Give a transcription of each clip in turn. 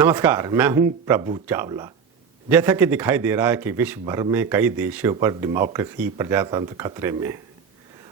नमस्कार, मैं हूं प्रभु चावला। जैसा कि दिखाई दे रहा है कि विश्व भर में कई देशों पर डेमोक्रेसी प्रजातंत्र खतरे में है।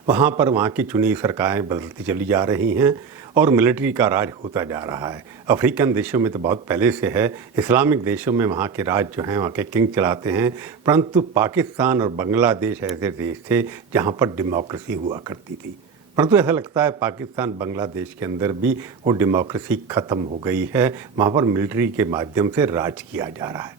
वहां पर वहां की चुनी सरकारें बदलती चली जा रही हैं और मिलिट्री का राज होता जा रहा है। अफ्रीकन देशों में तो बहुत पहले से है, इस्लामिक देशों में वहाँ के राज जो हैं वहाँ के किंग चलाते हैं। परंतु पाकिस्तान और बांग्लादेश ऐसे देश थे जहाँ पर डेमोक्रेसी हुआ करती थी। परंतु ऐसा लगता है पाकिस्तान बांग्लादेश के अंदर भी वो डेमोक्रेसी ख़त्म हो गई है, वहाँ पर मिलिट्री के माध्यम से राज किया जा रहा है।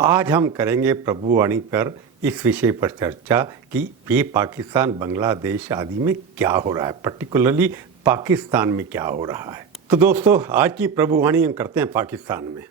आज हम करेंगे प्रभुवाणी पर इस विषय पर चर्चा कि ये पाकिस्तान बांग्लादेश आदि में क्या हो रहा है, पर्टिकुलरली पाकिस्तान में क्या हो रहा है। तो दोस्तों, आज की प्रभुवाणी हम करते हैं पाकिस्तान में।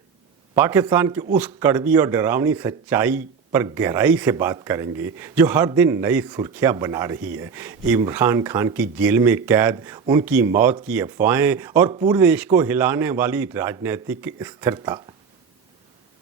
पाकिस्तान की उस कड़वी और डरावनी सच्चाई पर गहराई से बात करेंगे जो हर दिन नई सुर्खियां बना रही है। इमरान खान की जेल में कैद, उनकी मौत की अफवाहें और पूरे देश को हिलाने वाली राजनीतिक स्थिरता।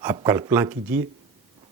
आप कल्पना कीजिए,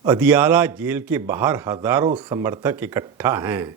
अदियाला जेल के बाहर हजारों समर्थक इकट्ठा हैं।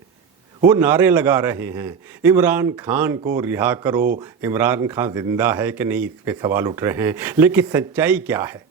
वो नारे लगा रहे हैं, इमरान खान को रिहा करो। इमरान खान जिंदा है कि नहीं, इस पे सवाल उठ रहे हैं। लेकिन सच्चाई क्या है?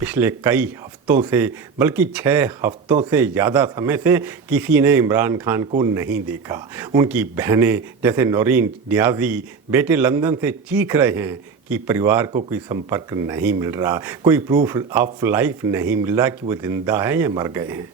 पिछले कई हफ्तों से, बल्कि 6 हफ्तों से ज़्यादा समय से किसी ने इमरान खान को नहीं देखा। उनकी बहनें जैसे नौरीन नियाजी, बेटे लंदन से चीख रहे हैं कि परिवार को कोई संपर्क नहीं मिल रहा, कोई प्रूफ ऑफ लाइफ नहीं मिल रहा कि वो जिंदा हैं या मर गए हैं।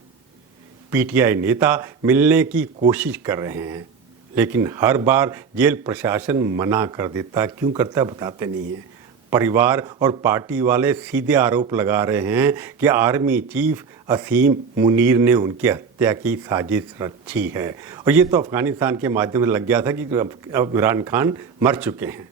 पीटीआई नेता मिलने की कोशिश कर रहे हैं, लेकिन हर बार जेल प्रशासन मना कर देता। क्यों करता बताते नहीं हैं। परिवार और पार्टी वाले सीधे आरोप लगा रहे हैं कि आर्मी चीफ असीम मुनीर ने उनकी हत्या की साजिश रची है। और ये तो अफगानिस्तान के माध्यम से लग गया था कि अब इमरान खान मर चुके हैं।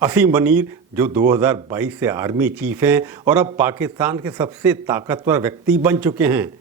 असीम मुनीर जो 2022 से आर्मी चीफ हैं और अब पाकिस्तान के सबसे ताकतवर व्यक्ति बन चुके हैं,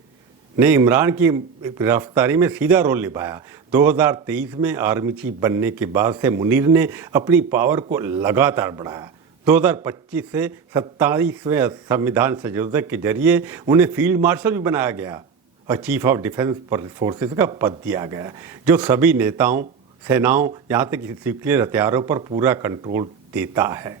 ने इमरान की गिरफ्तारी में सीधा रोल निभाया। 2023 में आर्मी चीफ बनने के बाद से मुनीर ने अपनी पावर को लगातार बढ़ाया। 2025 से 27वें संविधान संशोधन के जरिए उन्हें फील्ड मार्शल भी बनाया गया और चीफ ऑफ डिफेंस फोर्सेस का पद दिया गया, जो सभी नेताओं, सेनाओं, यहाँ तक कि न्यूक्लियर हथियारों पर पूरा कंट्रोल देता है।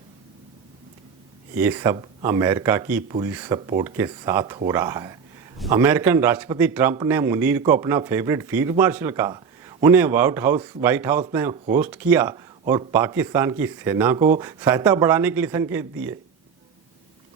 ये सब अमेरिका की पूरी सपोर्ट के साथ हो रहा है। अमेरिकन राष्ट्रपति ट्रंप ने मुनीर को अपना फेवरेट फील्ड मार्शल कहा, उन्हें व्हाइट हाउस में होस्ट किया और पाकिस्तान की सेना को सहायता बढ़ाने के लिए संकेत दिए।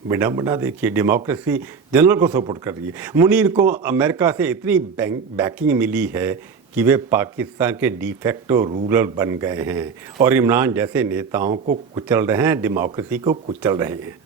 विडंबना देखिए, डेमोक्रेसी जनरल को सपोर्ट कर रही है। मुनीर को अमेरिका से इतनी बैकिंग मिली है कि वे पाकिस्तान के डिफेक्टो रूलर बन गए हैं और इमरान जैसे नेताओं को कुचल रहे हैं, डेमोक्रेसी को कुचल रहे हैं।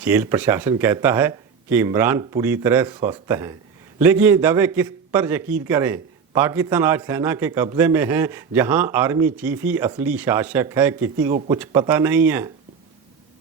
जेल प्रशासन कहता है कि इमरान पूरी तरह स्वस्थ हैं, लेकिन ये दावे किस पर यकीन करें? पाकिस्तान आज सेना के कब्जे में है, जहां आर्मी चीफ ही असली शासक है, किसी को कुछ पता नहीं है।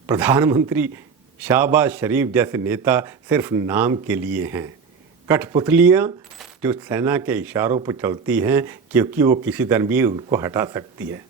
प्रधानमंत्री शहबाज शरीफ जैसे नेता सिर्फ नाम के लिए हैं, कठपुतलियां जो सेना के इशारों पर चलती हैं क्योंकि वो किसी तरह भी उनको हटा सकती है।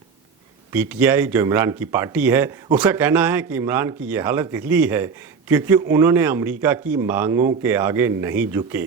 पीटीआई जो इमरान की पार्टी है, उसका कहना है कि इमरान की ये हालत इसलिए है क्योंकि उन्होंने अमेरिका की मांगों के आगे नहीं झुके।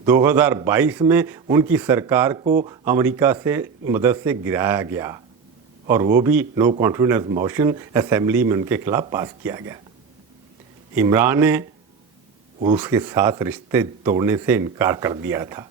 2022 में उनकी सरकार को अमेरिका से मदद से गिराया गया और वो भी नो कॉन्फिडेंस मोशन असेंबली में उनके खिलाफ पास किया गया। इमरान ने रूस के साथ रिश्ते तोड़ने से इनकार कर दिया था।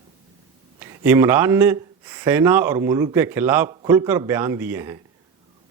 इमरान ने सेना और मुल्क के खिलाफ खुलकर बयान दिए हैं।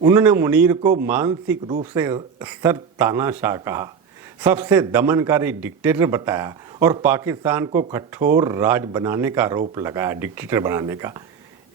उन्होंने मुनीर को मानसिक रूप से स्तर तानाशाह कहा, सबसे दमनकारी डिक्टेटर बताया और पाकिस्तान को कठोर राज बनाने का आरोप लगाया, डिक्टेटर बनाने का।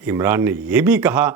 इमरान ने यह भी कहा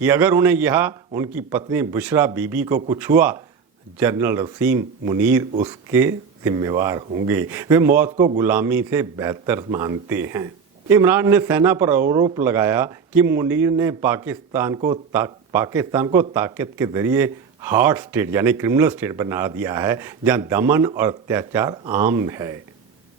कि अगर उन्हें यहाँ उनकी पत्नी बुशरा बीबी को कुछ हुआ, जनरल असीम मुनीर उसके जिम्मेवार होंगे। वे मौत को गुलामी से बेहतर मानते हैं। इमरान ने सेना पर आरोप लगाया कि मुनीर ने पाकिस्तान को ताकत के जरिए हार्ड स्टेट यानी क्रिमिनल स्टेट बना दिया है, जहां दमन और अत्याचार आम है,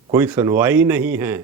कोई सुनवाई नहीं है।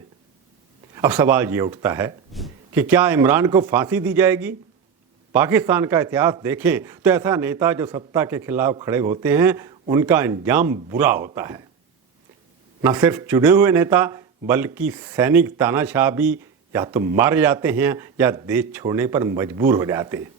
अब सवाल ये उठता है कि क्या इमरान को फांसी दी जाएगी? पाकिस्तान का इतिहास देखें तो ऐसा नेता जो सत्ता के खिलाफ खड़े होते हैं, उनका अंजाम बुरा होता है। न सिर्फ चुने हुए नेता बल्कि सैनिक तानाशाह भी या तो मारे जाते हैं या देश छोड़ने पर मजबूर हो जाते हैं।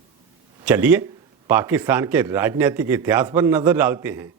चलिए पाकिस्तान के राजनीतिक इतिहास पर नज़र डालते हैं,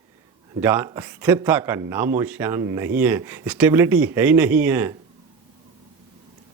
जहाँ स्थिरता का नामो निशान नहीं है, स्टेबिलिटी है ही नहीं है।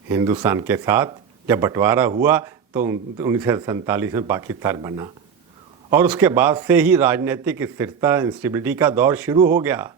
हिंदुस्तान के साथ जब बंटवारा हुआ तो 1947 में पाकिस्तान बना और उसके बाद से ही राजनीतिक स्थिरता इंस्टेबिलिटी का दौर शुरू हो गया।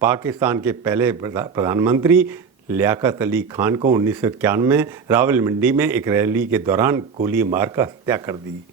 पाकिस्तान के पहले प्रधानमंत्री लियाकत अली खान को 1991 में रावलपिंडी में एक रैली के दौरान गोली मारकर हत्या कर दी।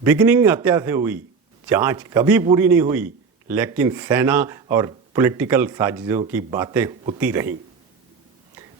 बिगिनिंग हत्या से हुई, जांच कभी पूरी नहीं हुई, लेकिन सेना और पॉलिटिकल साजिशों की बातें होती रहीं।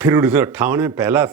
फिर 1958 में पहला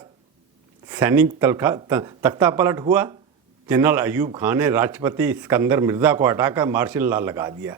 सैनिक तख्ता पलट हुआ। जनरल अयूब खान ने राष्ट्रपति सिकंदर मिर्ज़ा को हटाकर मार्शल लॉ लगा दिया।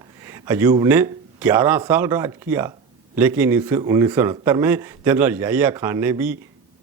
अयूब ने 11 साल राज किया, लेकिन 1969 में जनरल याहिया खान ने भी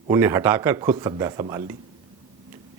उन्हें हटाकर खुद सत्ता संभाल ली।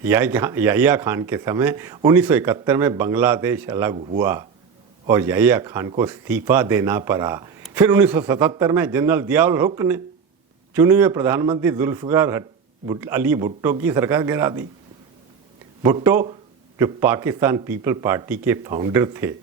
याहिया खान के समय 1971 में बांग्लादेश अलग हुआ और याहिया खान को इस्तीफा देना पड़ा। फिर 1977 में जनरल ज़ियाउल हुक ने चुने हुए प्रधानमंत्री जुल्फ़िकार अली भुट्टो की सरकार गिरा दी। भुट्टो जो पाकिस्तान पीपल पार्टी के फाउंडर थे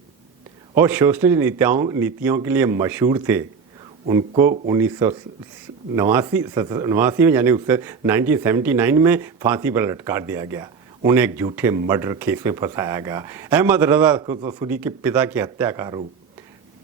और सोशलिस्ट नीतियों के लिए मशहूर थे, उनको 1989 में यानी उससे 1979 में फांसी पर लटका दिया गया। उन्हें एक झूठे मर्डर केस में फंसाया गया। अहमद रज़ा कसूरी के पिता की हत्या का आरोप।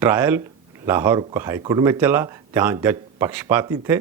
ट्रायल लाहौर हाईकोर्ट में चला, जहां जज पक्षपाती थे।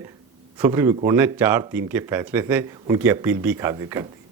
सुप्रीम कोर्ट ने 4-3 के फैसले से उनकी अपील भी खारिज कर दी।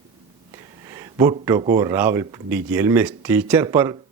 भुट्टो को रावलपिंडी जेल में स्ट्रेचर पर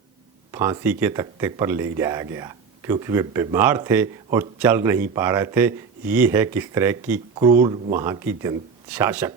फांसी के तख्ते पर ले जाया गया, क्योंकि वे बीमार थे और चल नहीं पा रहे थे। ये है किस तरह की क्रूर वहाँ की शासक।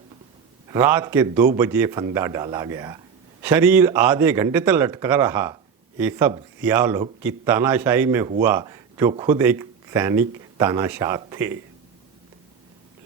रात के 2 बजे फंदा डाला गया, शरीर आधे घंटे तक लटका रहा। ये सब ज़ियाउल हुक की तानाशाही में हुआ, जो खुद एक सैनिक तानाशाह थे।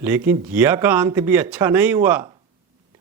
लेकिन जिया का अंत भी अच्छा नहीं हुआ।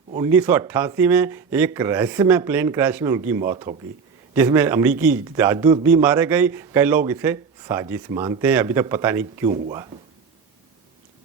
1988 में एक रहस्यमय प्लेन क्रैश में उनकी मौत हो गई, जिसमें अमेरिकी राजदूत भी मारे गए। कई लोग इसे साजिश मानते हैं, अभी तक पता नहीं क्यों हुआ।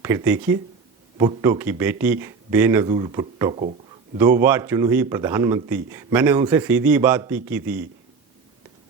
फिर देखिए भुट्टो की बेटी बेनज़ीर भुट्टो को 2 बार चुनी हुई प्रधानमंत्री। मैंने उनसे सीधी बात भी की थी।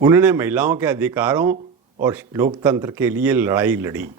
उन्होंने महिलाओं के अधिकारों और लोकतंत्र के लिए लड़ाई लड़ी,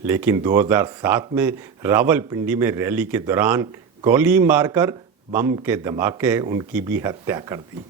लेकिन 2007 में रावलपिंडी में रैली के दौरान गोली मारकर बम के धमाके उनकी भी हत्या कर दी।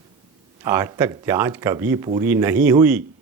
आज तक जांच कभी पूरी नहीं हुई,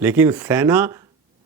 लेकिन सेना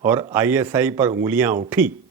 और आईएसआई पर उंगलियां उठी।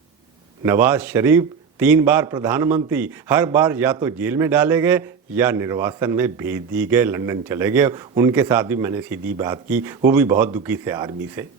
नवाज शरीफ 3 बार प्रधानमंत्री, हर बार या तो जेल में डाले गए या निर्वासन में भेज दिए गए, लंदन चले गए। उनके साथ भी मैंने सीधी बात की, वो भी बहुत दुखी से आर्मी से।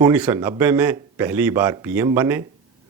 1990 में पहली बार पीएम बने,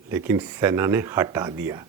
लेकिन सेना ने हटा दिया।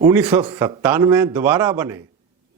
1997 में दोबारा बने,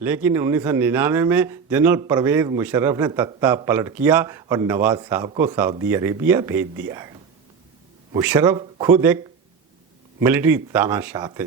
लेकिन 1999 में जनरल परवेज़ मुशर्रफ ने तख्ता पलट किया और नवाज साहब को सऊदी अरेबिया भेज दिया। मुशर्रफ खुद एक मिलिट्री तानाशाह थे।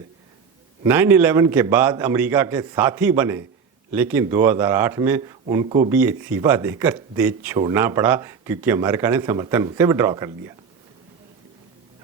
9/11 के बाद अमेरिका के साथी बने, लेकिन 2008 में उनको भी इस्तीफा देकर देश छोड़ना पड़ा, क्योंकि अमेरिका ने समर्थन उनसे विड्रॉ कर लिया।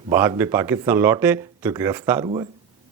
बाद में पाकिस्तान लौटे तो गिरफ्तार हुए,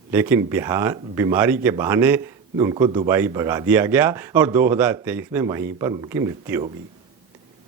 लेकिन बीमारी के बहाने उनको दुबई भगा दिया गया और 2023 में वहीं पर उनकी मृत्यु हो गई।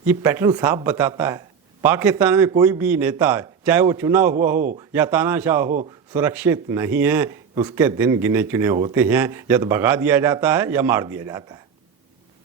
ये पैटर्न साफ बताता है, पाकिस्तान में कोई भी नेता, चाहे वो चुना हुआ हो या तानाशाह हो, सुरक्षित नहीं है। उसके दिन गिने चुने होते हैं, या तो भगा दिया जाता है या मार दिया जाता है।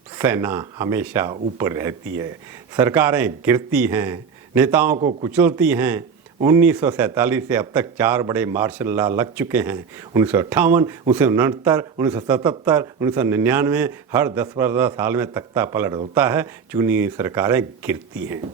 सेना हमेशा ऊपर रहती है, सरकारें गिरती हैं, नेताओं को कुचलती हैं। 1947 से अब तक 4 बड़े मार्शल लॉ लग चुके हैं। 1958, 1969, 1977, 1999। हर 10-15 साल में तख्ता पलट होता है, चुनी हुई सरकारें गिरती हैं।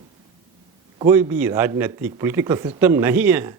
कोई भी राजनीतिक पॉलिटिकल सिस्टम नहीं है,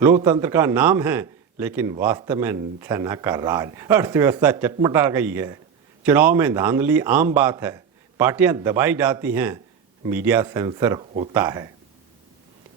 लोकतंत्र का नाम है, लेकिन वास्तव में सेना का राज। अर्थव्यवस्था चटमटा गई है, चुनाव में धांधली आम बात है, पार्टियां दबाई जाती हैं, मीडिया सेंसर होता है,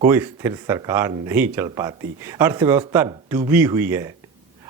कोई स्थिर सरकार नहीं चल पाती, अर्थव्यवस्था डूबी हुई है,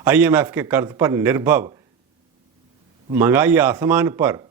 IMF के कर्ज पर निर्भर, महंगाई आसमान पर,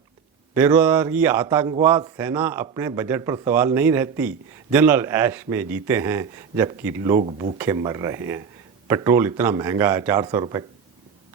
बेरोजगारी, आतंकवाद। सेना अपने बजट पर सवाल नहीं रहती, जनरल ऐश में जीते हैं, जबकि लोग भूखे मर रहे हैं। पेट्रोल इतना महंगा है, 400 रुपये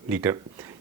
लीटर।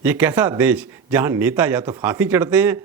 ये कैसा देश जहाँ नेता या तो फांसी चढ़ते हैं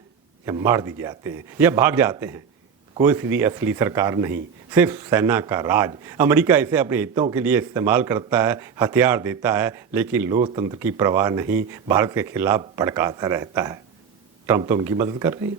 या मार दिए जाते हैं या भाग जाते हैं। कोई सी असली सरकार नहीं, सिर्फ सेना का राज। अमेरिका इसे अपने हितों के लिए इस्तेमाल करता है, हथियार देता है, लेकिन लोकतंत्र की परवाह नहीं, भारत के खिलाफ भड़काता रहता है। ट्रंप तो उनकी मदद कर रही है।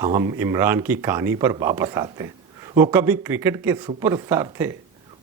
हम इमरान की कहानी पर वापस आते हैं। वो कभी क्रिकेट के सुपरस्टार थे।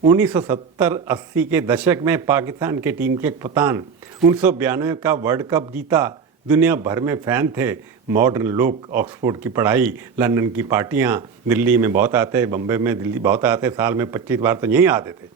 1970-80 के दशक में पाकिस्तान के टीम के कप्तान, 1992 का वर्ल्ड कप जीता, दुनिया भर में फ़ैन थे। मॉडर्न लोग, ऑक्सफोर्ड की पढ़ाई, लंदन की पार्टियां, दिल्ली में बहुत आते, बम्बई में दिल्ली बहुत आते, साल में 25 बार तो यहीं आते थे।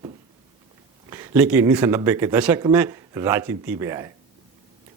लेकिन 1990 के दशक में राजनीति में आए।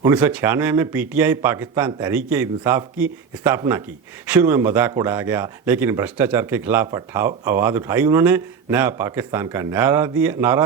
1996 में पीटीआई पाकिस्तान तहरीक इंसाफ की स्थापना की। शुरू में मजाक उड़ाया गया, लेकिन भ्रष्टाचार के खिलाफ आवाज़ उठाई उन्होंने, नया पाकिस्तान का नारा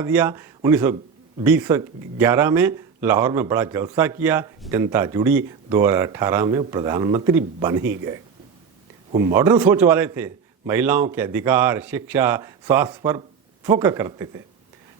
दिया। 1911 में लाहौर में बड़ा जलसा किया, जनता जुड़ी, 2018 में प्रधानमंत्री बन ही गए। वो मॉडर्न सोच वाले थे, महिलाओं के अधिकार, शिक्षा, स्वास्थ्य पर फोकस करते थे।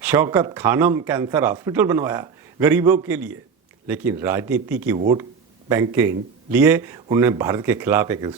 शौकत खानम कैंसर हॉस्पिटल बनवाया गरीबों के लिए। लेकिन राजनीति की वोट बैंक के लिए उन्होंने भारत के खिलाफ एक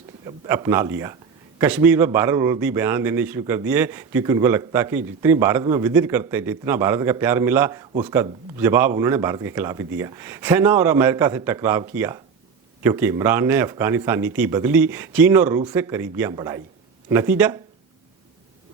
अपना लिया। कश्मीर में भारत विरोधी बयान देने शुरू कर दिए, क्योंकि उनको लगता कि जितनी भारत में विजिट करते, जितना भारत का प्यार मिला, उसका जवाब उन्होंने भारत के खिलाफ ही दिया। सेना और अमेरिका से टकराव किया, क्योंकि इमरान ने अफगानिस्तान नीति बदली, चीन और रूस से करीबियाँ बढ़ाई। नतीजा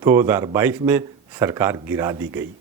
2022 में सरकार गिरा दी गई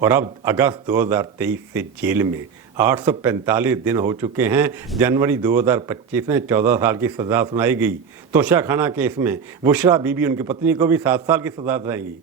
और अब अगस्त 2023 से जेल में 845 दिन हो चुके हैं। जनवरी 2025 में 14 साल की सज़ा सुनाई गई। तोशाखाना केस में बुशरा बीबी, उनकी पत्नी को भी 7 साल की सज़ा सुनाई।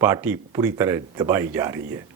पार्टी पूरी तरह दबाई जा रही है।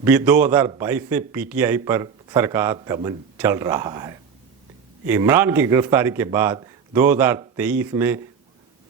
2022 से पीटीआई पर सरकार दमन चल रहा है। इमरान की गिरफ्तारी के बाद 2023 में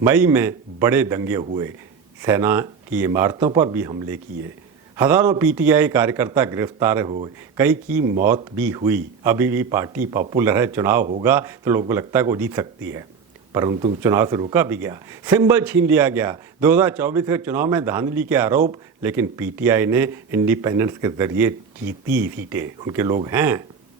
मई में बड़े दंगे हुए, सेना की इमारतों पर भी हमले किए, हज़ारों पीटीआई कार्यकर्ता गिरफ्तार हुए, कई की मौत भी हुई। अभी भी पार्टी पॉपुलर है, चुनाव होगा तो लोगों को लगता है कि वो जीत सकती है, परंतु चुनाव से रोका भी गया, सिंबल छीन लिया गया। 2024 के चुनाव में धांधली के आरोप, लेकिन पीटीआई ने इंडिपेंडेंस के जरिए जीती सीटें, उनके लोग हैं।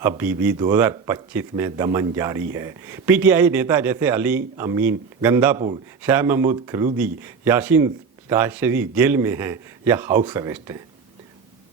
अभी भी 2025 में दमन जारी है। पीटीआई नेता जैसे अली अमीन गंदापुर, शाह महमूद खरूदी, यासीन राशदी जेल में हैं या हाउस अरेस्ट हैं।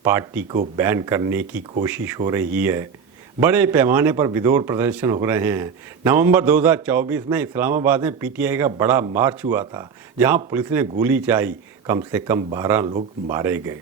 पार्टी को बैन करने की कोशिश हो रही है। बड़े पैमाने पर विरोध प्रदर्शन हो रहे हैं। नवंबर 2024 में इस्लामाबाद में पीटीआई का बड़ा मार्च हुआ था, जहां पुलिस ने गोली चलाई, कम से कम 12 लोग मारे गए।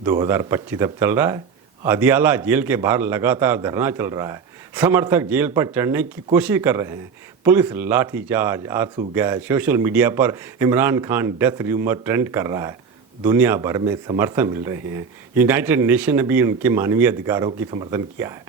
2025 अब चल रहा है। अदियाला जेल के बाहर लगातार धरना चल रहा है। समर्थक जेल पर चढ़ने की कोशिश कर रहे हैं। पुलिस लाठीचार्ज, आंसू गैस, सोशल मीडिया पर Imran Khan death rumour trend कर रहा है। दुनिया भर में समर्थन मिल रहे हैं। यूनाइटेड नेशन ने भी उनके मानवीय अधिकारों की समर्थन किया है।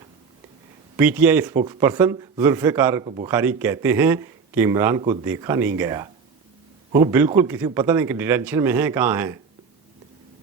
पीटीआई स्पोक्सपर्सन जुल्फ़िकार बुखारी कहते हैं कि इमरान को देखा नहीं गया, वो बिल्कुल किसी को पता नहीं कि डिटेंशन में हैं, कहाँ हैं।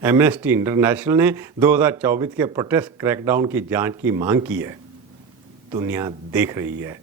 एमनेस्टी इंटरनेशनल ने 2024 के प्रोटेस्ट क्रैकडाउन की जांच की मांग की है। दुनिया देख रही है।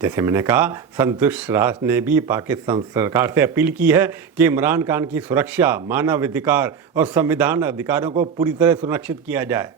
जैसे मैंने कहा, संतुष्ट राष्ट्र ने भी पाकिस्तान सरकार से अपील की है कि इमरान खान की सुरक्षा, मानव अधिकार और संविधान अधिकारों को पूरी तरह सुरक्षित किया जाए।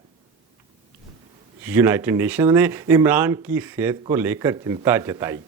यूनाइटेड नेशन ने इमरान की सेहत को लेकर चिंता जताई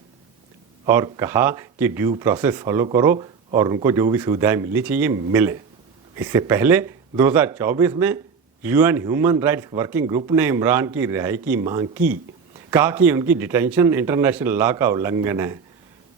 और कहा कि ड्यू प्रोसेस फॉलो करो और उनको जो भी सुविधाएं मिलनी चाहिए मिलें। इससे पहले 2024 में UN human rights working group ने इमरान की रिहाई की मांग की, कहा कि उनकी डिटेंशन इंटरनेशनल लॉ का उल्लंघन है।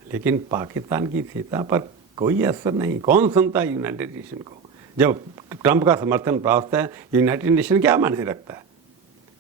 लेकिन पाकिस्तान की सेना पर कोई असर नहीं। कौन सुनता है यूनाइटेड नेशन को? जब ट्रंप का समर्थन प्राप्त है, यूनाइटेड नेशन क्या मायने रखता है?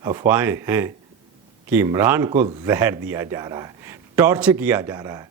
अफवाहें हैं कि इमरान को जहर दिया जा रहा है, टॉर्चर किया जा रहा है,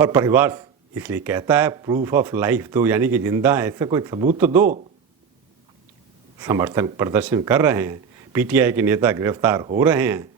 और परिवार इसलिए कहता है प्रूफ ऑफ लाइफ दो, यानी कि जिंदा है, ऐसे कोई सबूत तो दो। समर्थन प्रदर्शन कर रहे हैं, पीटीआई के नेता गिरफ्तार हो रहे हैं।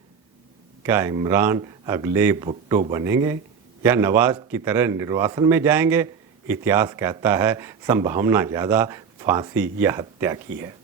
क्या इमरान अगले भुट्टो बनेंगे या नवाज की तरह निर्वासन में जाएंगे? इतिहास कहता है संभावना ज़्यादा फांसी या हत्या की है।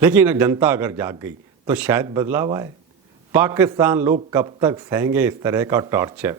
लेकिन जनता अगर जाग गई तो शायद बदलाव आए। पाकिस्तान लोग कब तक सहेंगे इस तरह का टॉर्चर?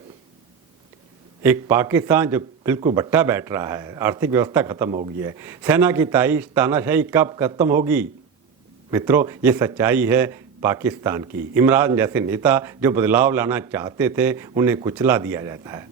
एक पाकिस्तान जो बिल्कुल बट्टा बैठ रहा है, आर्थिक व्यवस्था खत्म हो गई है, सेना की तानाशाही कब खत्म होगी? मित्रों, ये सच्चाई है पाकिस्तान की। इमरान जैसे नेता जो बदलाव लाना चाहते थे, उन्हें कुचला दिया जाता है।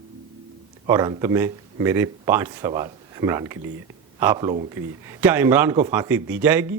और अंत में मेरे 5 सवाल इमरान के लिए, आप लोगों के लिए। क्या इमरान को फांसी दी जाएगी?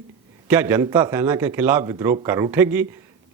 क्या जनता सेना के खिलाफ विद्रोह कर उठेगी?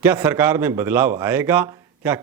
क्या सरकार में बदलाव आएगा? क्या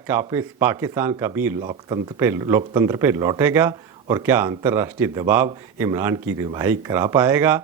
पाकिस्तान कभी लोकतंत्र पे लौटेगा? और क्या अंतर्राष्ट्रीय दबाव इमरान की रिहाई करा पाएगा?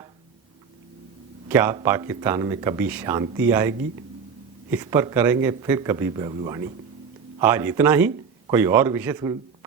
क्या पाकिस्तान में कभी शांति आएगी? इस पर करेंगे फिर कभी भविष्यवाणी। आज इतना ही, कोई और विषय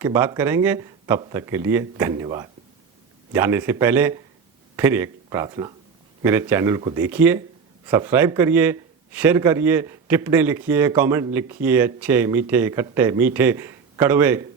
की बात करेंगे। तब तक के लिए धन्यवाद। जाने से पहले फिर एक प्रार्थना, मेरे चैनल को देखिए, सब्सक्राइब करिए, शेयर करिए, टिप्पणी लिखिए, कमेंट लिखिए, अच्छे मीठे खट्टे मीठे कड़वे,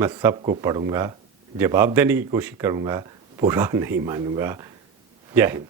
मैं सबको पढ़ूंगा, जवाब देने की कोशिश करूंगा, बुरा नहीं मानूंगा। जय हिंद।